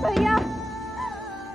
भैया,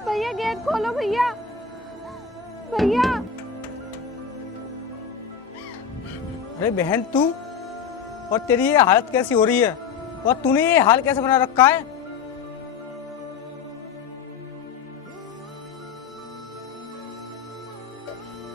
भैया गेट खोलो भैया, भैया। अरे बहन तू, और तेरी ये हालत कैसी हो रही है, और तूने ये हाल कैसे बना रखा है?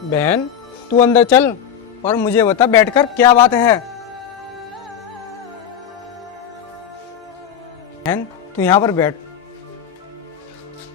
बहन तू अंदर चल और मुझे बता बैठकर क्या बात है। बहन तू यहाँ पर बैठ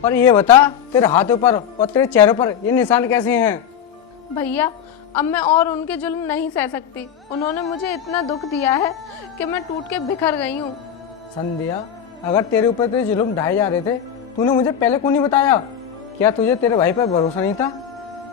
और ये बता तेरे हाथों पर और तेरे चेहरे पर ये निशान कैसे हैं? भैया अब मैं और उनके जुल्म नहीं सह सकती। उन्होंने मुझे इतना दुख दिया है कि मैं टूट के बिखर गई हूँ। संध्या, अगर तेरे ऊपर तेरे जुल्म ढाए जा रहे थे तूने मुझे पहले क्यों नहीं बताया? क्या तुझे तेरे भाई पर भरोसा नहीं था,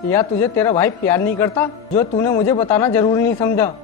या तुझे तेरा भाई प्यार नहीं करता जो तूने मुझे बताना जरूरी नहीं समझा?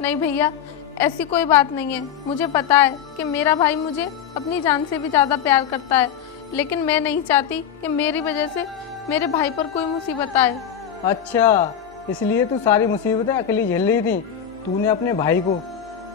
नहीं भैया, ऐसी कोई बात नहीं है। मुझे पता है कि मेरा भाई मुझे अपनी जान से भी ज़्यादा प्यार करता है, लेकिन मैं नहीं चाहती कि मेरी वजह से मेरे भाई पर कोई मुसीबत आए। अच्छा, इसलिए तू सारी मुसीबतें अकेली झेल रही थी। तूने अपने भाई को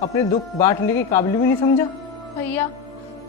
अपने दुख बांटने के काबिल भी नहीं समझा। भैया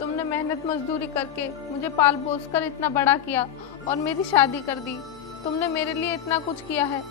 तुमने मेहनत मजदूरी करके मुझे पाल पोस कर इतना बड़ा किया और मेरी शादी कर दी। तुमने मेरे लिए इतना कुछ किया है,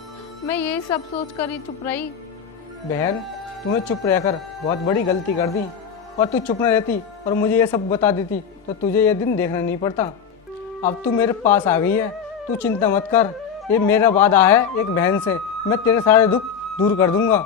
मैं यही सब सोच कर ही चुप रही। बहन तूने चुप रहकर बहुत बड़ी गलती कर दी, और तू चुप न रहती और मुझे ये सब बता देती तो तुझे ये दिन देखना नहीं पड़ता। अब तू मेरे पास आ गई है, तू चिंता मत कर। ये मेरा वादा है एक बहन से, मैं तेरे सारे दुख दूर कर दूंगा।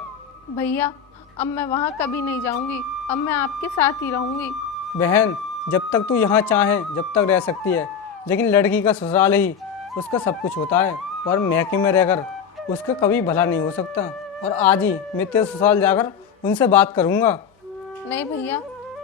भैया अब मैं वहाँ कभी नहीं जाऊँगी, अब मैं आपके साथ ही रहूँगी। बहन जब तक तू यहाँ चाहे जब तक रह सकती है, लेकिन लड़की का ससुराल ही उसका सब कुछ होता है, और महके में रहकर उसका कभी भला नहीं हो सकता। और आज ही मैं तेरे ससुराल जाकर उनसे बात करूँगा। नहीं भैया,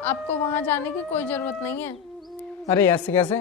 आपको वहाँ जाने की कोई ज़रूरत नहीं है। अरे ऐसे कैसे?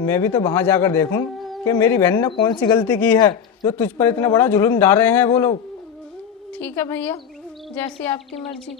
मैं भी तो वहाँ जाकर देखूँ कि मेरी बहन ने कौन सी गलती की है जो तुझ पर इतना बड़ा जुल्म ढा रहे हैं वो लोग। ठीक है भैया, जैसी आपकी मर्जी।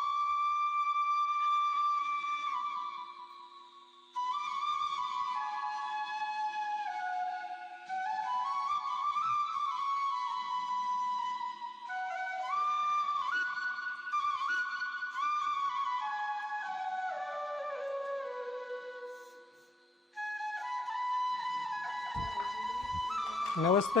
नमस्ते,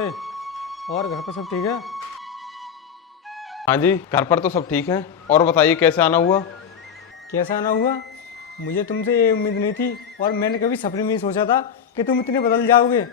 और घर पर सब ठीक है? हाँ जी, घर पर तो सब ठीक हैं। और बताइए कैसे आना हुआ? कैसा आना हुआ? मुझे तुमसे ये उम्मीद नहीं थी, और मैंने कभी सपने में नहीं सोचा था कि तुम इतने बदल जाओगे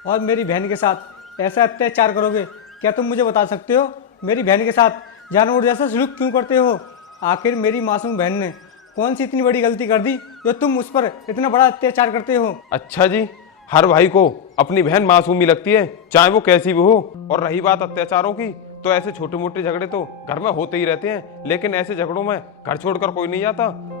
और मेरी बहन के साथ ऐसा अत्याचार करोगे। क्या तुम मुझे बता सकते हो मेरी बहन के साथ जानवर जैसा सलूक क्यों करते हो? आखिर मेरी मासूम बहन ने कौन सी इतनी बड़ी गलती कर दी जो तुम उस पर इतना बड़ा अत्याचार करते हो? अच्छा जी, हर भाई को अपनी बहन मासूमी लगती है, चाहे वो कैसी भी हो। और रही बात अत्याचारों की, तो ऐसे छोटे मोटे झगड़े तो घर में होते ही रहते हैं, लेकिन ऐसे झगड़ों में घर छोड़कर कोई नहीं जाता।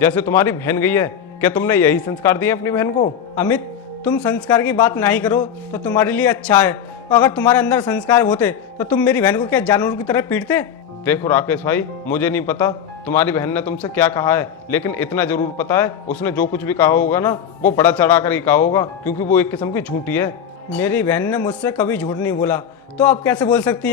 जैसे तुम्हारी बहन गई है, क्या तुमने यही संस्कार दिए अपनी बहन को? अमित, तुम संस्कार की बात नहीं करो तो तुम्हारे लिए अच्छा है। अगर तुम्हारे अंदर संस्कार होते तो तुम मेरी बहन को क्या जानवर की तरह पीटते? देखो राकेश भाई, मुझे नहीं पता तुम्हारी बहन ने तुमसे क्या कहा है, लेकिन इतना जरूर पता है उसने जो कुछ भी कहा होगा ना, वो बड़ा चढ़ा कर ही कहा होगा, क्योंकि वो एक किस्म की झूठी है। मेरी बहन ने मुझसे कभी झूठ नहीं बोला, तो अब कैसे बोल सकती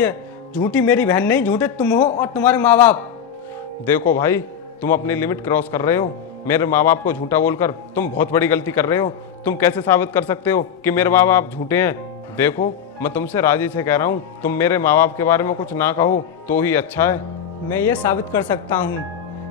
है? झूठी मेरी बहन नहीं, झूठे तुम हो और तुम्हारे माँ बाप। देखो भाई, तुम अपनी लिमिट क्रॉस कर रहे हो। मेरे माँ बाप को झूठा बोलकर तुम बहुत बड़ी गलती कर रहे हो। तुम कैसे साबित कर सकते हो कि मेरे माँ बाप झूठे हैं? देखो, मैं तुमसे राजी से कह रहा हूँ, तुम मेरे माँ बाप के बारे में कुछ ना कहो तो ही अच्छा है। मैं ये साबित कर सकता हूँ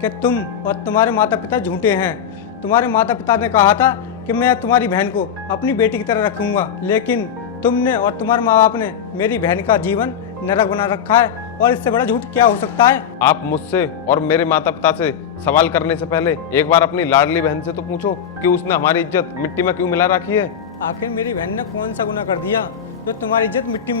कि तुम और तुम्हारे माता पिता झूठे हैं। तुम्हारे माता पिता ने कहा था कि मैं तुम्हारी बहन को अपनी बेटी की तरह रखूंगा, लेकिन तुमने और तुम्हारे माँ बाप ने मेरी बहन का जीवन नरक बना रखा है, और इससे बड़ा झूठ क्या हो सकता है? आप मुझसे और मेरे माता पिता से सवाल करने से पहले एक बार अपनी लाडली बहन से तो पूछो कि उसने हमारी इज्जत मिट्टी में क्यों मिला रखी है। आखिर मेरी बहन ने कौन सा गुनाह कर दिया जो तुम्हारी इज्जत मिट्टी में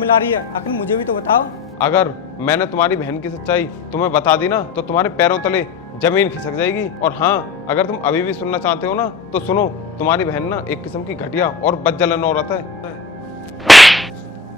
मिला रही है? आखिर मुझे भी तो बताओ। अगर मैंने तुम्हारी बहन की सच्चाई तुम्हें बता दी ना, तो तुम्हारे पैरों तले जमीन खिसक जाएगी। और हाँ, अगर तुम अभी भी सुनना चाहते हो ना, तो सुनो, तुम्हारी बहन ना एक किस्म की घटिया और बदजलन औरत है।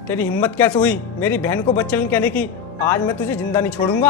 तेरी हिम्मत कैसे हुई मेरी बहन को बदचलन कहने की? आज मैं तुझे जिंदा नहीं छोड़ूंगा।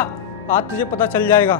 आज तुझे पता चल जाएगा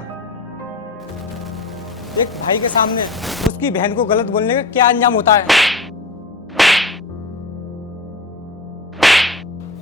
एक भाई के सामने उसकी बहन को गलत बोलने का क्या अंजाम होता है।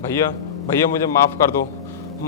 भैया भैया मुझे माफ़ कर दो।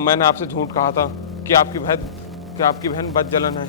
मैंने आपसे झूठ कहा था कि आपकी बहन बदजलन है।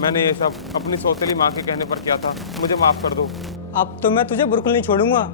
मैंने ये सब अपनी सौतेली माँ के कहने पर किया था। मुझे माफ़ कर दो। अब तो मैं तुझे बिल्कुल नहीं छोड़ूंगा,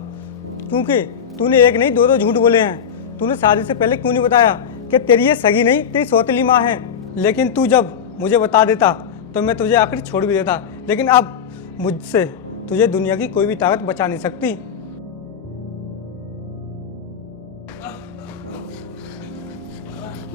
क्योंकि तूने एक नहीं दो झूठ बोले हैं। तूने शादी से पहले क्यों नहीं बताया कि तेरी ये सगी नहीं तेरी सौतेली माँ है? लेकिन तू जब मुझे बता देता तो मैं तुझे आखिर छोड़ भी देता। लेकिन अब मुझसे तुझे दुनिया की कोई भी ताकत बचा नहीं सकती।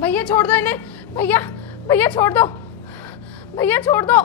भैया छोड़ दो इन्हें। भैया भैया छोड़ दो। भैया छोड़ दो।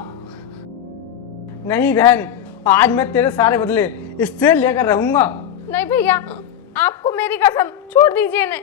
नहीं बहन, आज मैं तेरे सारे बदले इससे लेकर रहूंगा। नहीं भैया, आपको मेरी कसम, छोड़ दीजिए इन्हें।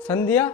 संध्या,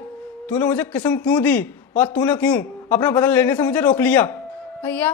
तूने मुझे कसम क्यों दी और तूने क्यों अपना बदला लेने से मुझे रोक लिया? भैया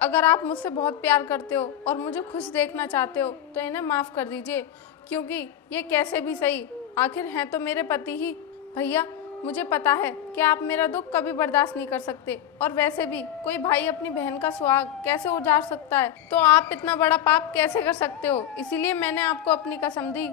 अगर आप मुझसे बहुत प्यार करते हो और मुझे खुश देखना चाहते हो तो इन्हें माफ़ कर दीजिए, क्योंकि ये कैसे भी सही आखिर हैं तो मेरे पति ही। भैया मुझे पता है कि आप मेरा दुख कभी बर्दाश्त नहीं कर सकते, और वैसे भी कोई भाई अपनी बहन का सुहाग कैसे उजाड़ सकता है, तो आप इतना बड़ा पाप कैसे कर सकते हो? इसीलिए मैंने आपको अपनी कसम दी।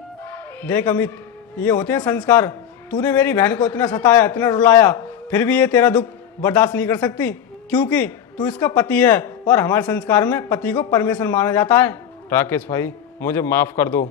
देख अमित, ये होते हैं संस्कार। तूने मेरी बहन को इतना सताया, इतना रुलाया, फिर भी ये तेरा दुख बर्दाश्त नहीं कर सकती, क्योंकि तू इसका पति है और हमारे संस्कार में पति को परमेश्वर माना जाता है। राकेश भाई मुझे माफ़ कर दो,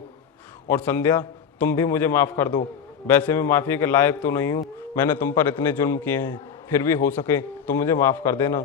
और संध्या तुम भी मुझे माफ़ कर दो। वैसे मैं माफ़ी के लायक तो नहीं हूँ, मैंने तुम पर इतने जुल्म किए हैं, फिर भी हो सके तो मुझे माफ़ कर देना।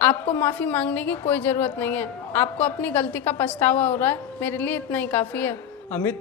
आपको माफ़ी मांगने की कोई ज़रूरत नहीं है। आपको अपनी गलती का पछतावा हो रहा है, मेरे लिए इतना ही काफ़ी है। अमित,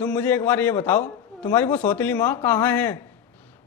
तुम मुझे एक बार ये बताओ, तुम्हारी वो सौतेली माँ कहाँ है?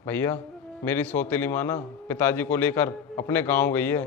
भैया मेरी सौतेली माँ ना पिताजी को लेकर अपने गांव गई है,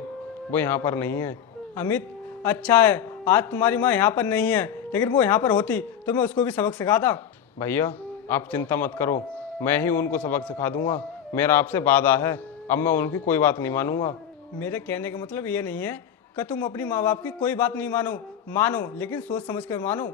वो यहाँ पर नहीं है। अमित, अच्छा है आज तुम्हारी माँ यहाँ पर नहीं है, लेकिन वो यहाँ पर होती तो मैं उसको भी सबक सिखाता। भैया आप चिंता मत करो, मैं ही उनको सबक सिखा दूंगा। मेरा आपसे वादा है, अब मैं उनकी कोई बात नहीं मानूंगा। मेरे कहने का मतलब ये नहीं है कि तुम अपनी माँ बाप की कोई बात नहीं मानो, लेकिन सोच समझ कर मानो।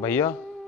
भैया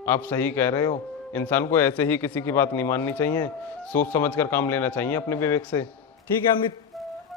आप सही कह रहे हो, इंसान को ऐसे ही किसी की बात नहीं माननी चाहिए, सोच समझ कर काम लेना चाहिए अपने विवेक से। ठीक है अमित,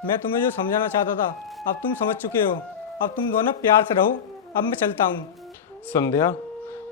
मैं तुम्हें जो समझाना चाहता था अब तुम समझ चुके हो। अब तुम दोनों प्यार से रहो, अब मैं चलता हूँ। संध्या,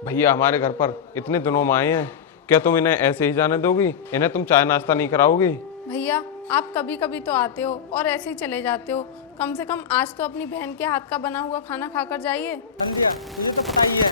भैया हमारे घर पर इतने दिनों में आए हैं, क्या तुम इन्हें ऐसे ही जाने दोगी? इन्हें तुम चाय नाश्ता नहीं कराओगी? भैया आप कभी कभी तो आते हो और ऐसे ही चले जाते हो, कम से कम आज तो अपनी बहन के हाथ का बना हुआ खाना खाकर जाइए। संध्या, मुझे तो पता ही है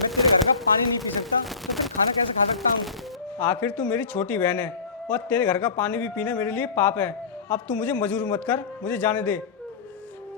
मैं तेरे घर का पानी नहीं पी सकता तो फिर खाना कैसे खा सकता हूँ? आखिर तू मेरी छोटी बहन है और तेरे घर का पानी भी पीना मेरे लिए पाप है। अब तू मुझे मजबूर मत कर, मुझे जाने दे।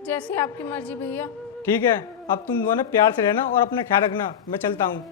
जैसी आपकी मर्जी भैया। ठीक है, अब तुम दोनों प्यार से रहना और अपना ख्याल रखना, मैं चलता हूँ।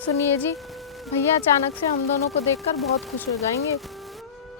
सुनिए जी, भैया अचानक से हम दोनों को देखकर बहुत खुश हो जाएंगे।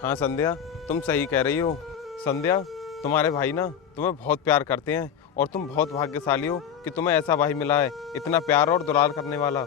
हाँ संध्या, तुम सही कह रही हो। संध्या, तुम्हारे भाई ना तुम्हें बहुत प्यार करते हैं, और तुम बहुत भाग्यशाली हो कि तुम्हें ऐसा भाई मिला है, इतना प्यार और दुलार करने वाला।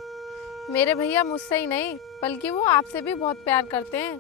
मेरे भैया मुझसे ही नहीं बल्कि वो आपसे भी बहुत प्यार करते हैं।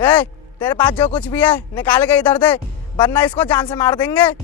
ए, तेरे पास जो कुछ भी है निकाल के इधर दे, वरना इसको जान से मार देंगे।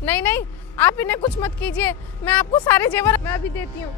नहीं नहीं, आप इन्हें कुछ मत कीजिए, मैं आपको सारे जेवर मैं अभी देती हूँ।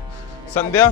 संध्या,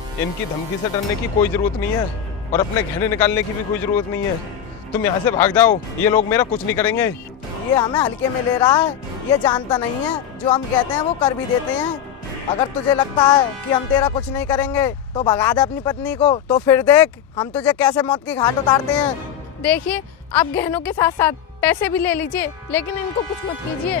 इनकी धमकी से डरने की कोई जरूरत नहीं है, और अपने गहने निकालने की भी कोई जरूरत नहीं है। तुम यहाँ से भाग जाओ, ये लोग मेरा कुछ नहीं करेंगे। ये हमें हल्के में ले रहा है, ये जानता नहीं है जो हम कहते हैं वो कर भी देते हैं। अगर तुझे लगता है कि हम तेरा कुछ नहीं करेंगे तो भगा दे अपनी पत्नी को, तो फिर देख हम तुझे कैसे मौत की घाट उतारते हैं। देखिए, आप गहनों के साथ साथ पैसे भी ले लीजिए, लेकिन इनको कुछ मत कीजिए।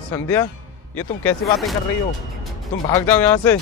संध्या, ये तुम कैसी बातें कर रही हो? तुम भाग जाओ यहाँ से,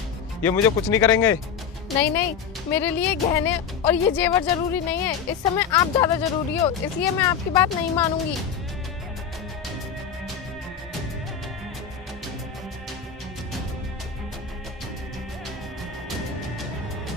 ये मुझे कुछ नहीं करेंगे। नहीं नहीं, मेरे लिए गहने और ये जेवर जरूरी नहीं है। इस समय आप ज्यादा जरूरी हो, इसलिए मैं आपकी बात नहीं मानूंगी।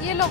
ये लो।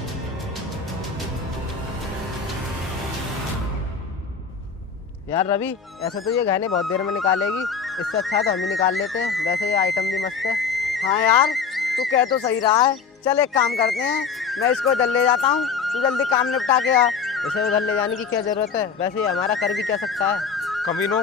यार रवि, ऐसे तो ये गहने बहुत देर में निकालेगी, इससे अच्छा तो हम ही निकाल लेते हैं। वैसे ये आइटम भी मस्त है। हाँ यार, तू कह तो सही रहा है। चल एक काम करते हैं, मैं इसको इधर ले जाता हूँ, तू जल्दी काम निपटा के आ। इसे उधर ले जाने की क्या जरूरत है? वैसे ये हमारा कर भी क्या सकता है। कमीनो,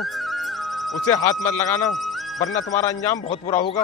उसे हाथ मत लगाना, वरना तुम्हारा अंजाम बहुत बुरा होगा।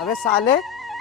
अबे साले,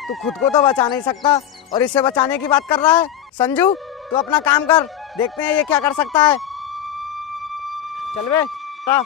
तू खुद को तो बचा नहीं सकता और इसे बचाने की बात कर रहा है। संजू, तू अपना काम कर, देखते हैं ये क्या कर सकता है। चल बे, आ।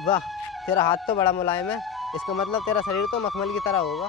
वाह, तेरा हाथ तो बड़ा मुलायम है। इसका मतलब तेरा शरीर तो मखमल की तरह होगा।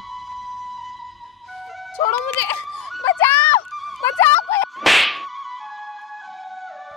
छोड़ो मुझे, बचाओ बचाओ कोई।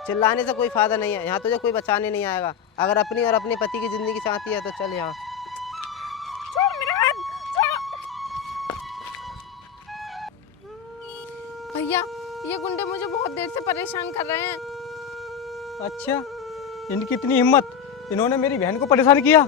चिल्लाने से कोई फायदा नहीं है, यहाँ तुझे कोई बचाने नहीं आएगा। अगर अपनी और अपने पति की जिंदगी चाहती है तो चल यहाँ। छोड़ मेरा हाथ, छोड़ो। भैया, ये गुंडे मुझे बहुत देर से परेशान कर रहे हैं। अच्छा, इनकी इतनी हिम्मत, इन्होंने मेरी बहन को परेशान किया।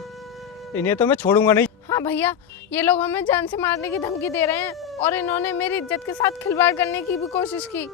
इन्हें तो मैं छोड़ूंगा नहीं। हाँ भैया, ये लोग हमें जान से मारने की धमकी दे रहे हैं और इन्होंने मेरी इज्जत के साथ खिलवाड़ करने की भी कोशिश की।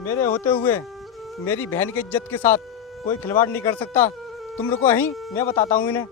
मेरे होते हुए मेरी बहन की इज्जत के साथ कोई खिलवाड़ नहीं कर सकता। तुम रुको यहीं, मैं बताता हूँ इन्हें।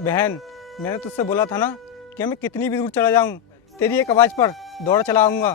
बहन, मैंने तुझसे बोला था ना कि मैं कितनी भी दूर चला जाऊं, तेरी एक आवाज़ पर दौड़ चला आऊँगा।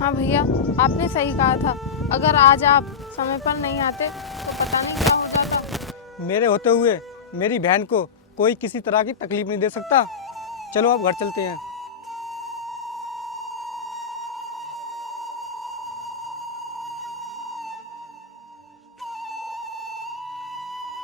हाँ भैया, आपने सही कहा था। अगर आज आप समय पर नहीं आते तो पता नहीं क्या हो जाता। मेरे होते हुए मेरी बहन को कोई किसी तरह की तकलीफ नहीं दे सकता। चलो अब घर चलते हैं।